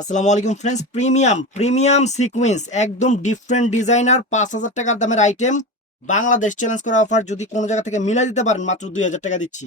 আসসালামু আলাইকুম friends, premium premium sequence একদম ডিফারেন্ট ডিজাইনার 5,000 টাকার দামের আইটেম। বাংলাদেশ চ্যালেঞ্জ করা অফার, যদি কোনো জায়গা থেকে মিলাই দিতে পারেন মাত্র 2,000 টাকা দিচ্ছি।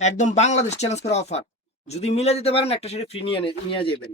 একদম বাংলাদেশ চ্যালেঞ্জ করা অফার, যদি মিলাই দিতে পারেন একটা শাড়ি ফ্রি নিয়ে যাবেন।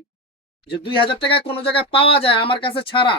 যে 2,000 টাকায় কোনো জায়গায় পাওয়া যায় আমার কাছে ছাড়া,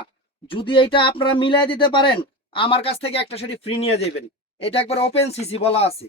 যদি এইটা আপনারা মিলাই দিতে পারেন আমার কাছ থেকে একটা শাড়ি ফ্রি নিয়ে যাবেন। এটা একবার ওপেন সিসি বলা আছে।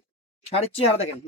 শাড়ির চেহারা দেখেন,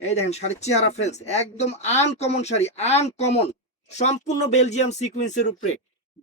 এই দেখেন শাড়ির চেহারা ফ্রেন্ডস, একদম আনকমন শাড়ি, আনকমন। সম্পূর্ণ বেলজিয়াম সিকোয়েন্সের উপরে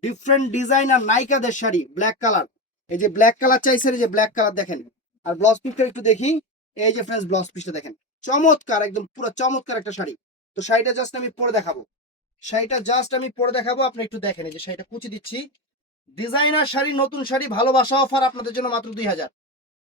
ডিফারেন্ট ডিজাইন আর নাইকাদের শাড়ি, ব্ল্যাক কালার। এই যে ব্ল্যাক কালার চাইছে, এই যে ব্ল্যাক কালার দেখেন। আর ব্লাউজ পিসটা একটু দেখি, এই যে ফ্রেন্ডস ব্লাউজ পিসটা দেখেন, চমৎকার, একদম পুরো চমৎকার একটা শাড়ি। তো শাড়িটা জাস্ট আমি পরে দেখাবো, আপনি একটু দেখেন। এই যে শাড়িটা কুচি দিচ্ছি, ডিজাইনার শাড়ি, নতুন শাড়ি, ভালোবাসা অফার আপনাদের জন্য মাত্র 2,000।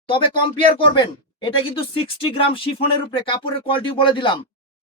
তবে কম্পেয়ার করবেন, এটা কিন্তু 60 গ্রাম শিফনের উপরে, কাপড়ের কোয়ালিটি বলে দিলাম,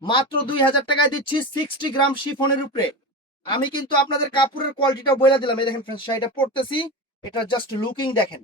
মাত্র 2,000 টাকায় দিচ্ছি 60 গ্রাম শিফনের উপরে। আমি কিন্তু আপনাদের কাপড়ের কোয়ালিটিটা বলে দিলাম। এই দেখেন ফ্রেন্ডস, শাড়িটা পরতেছি, এটা জাস্ট লুকিং দেখেন।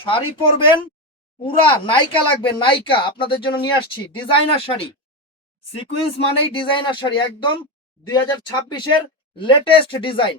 শাড়ি পরবেন পুরা নাইকা লাগবে, নাইকা আপনাদের জন্য নিয়ে আসছি ডিজাইনার শাড়ি। সিকুয়েন্স মানেই ডিজাইনার শাড়ি, একদম 2026-এর লেটেস্ট ডিজাইন,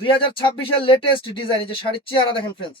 2026-এর লেটেস্ট ডিজাইন। এই যে শাড়ির চেহারা দেখেন ফ্রেন্ডস,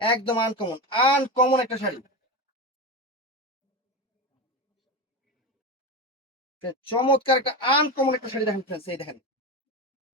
একদম আনকমন, আনকমন একটা শাড়ি। চমৎকার একটা আনকমন একটা শাড়ি দেখেন ফ্রেন্ডস, এই দেখেন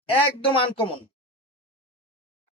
একদম আনকমন।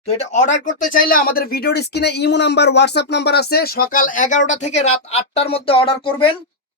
তো এটা অর্ডার করতে চাইলে আমাদের ভিডিওর স্ক্রিনে ইমো নাম্বার, হোয়াটসঅ্যাপ নাম্বার আছে। সকাল 11টা থেকে রাত 8টার মধ্যে অর্ডার করবেন,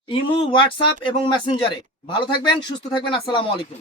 ইমো, হোয়াটসঅ্যাপ এবং মেসেঞ্জারে। ভালো থাকবেন, সুস্থ থাকবেন, আসসালামু আলাইকুম।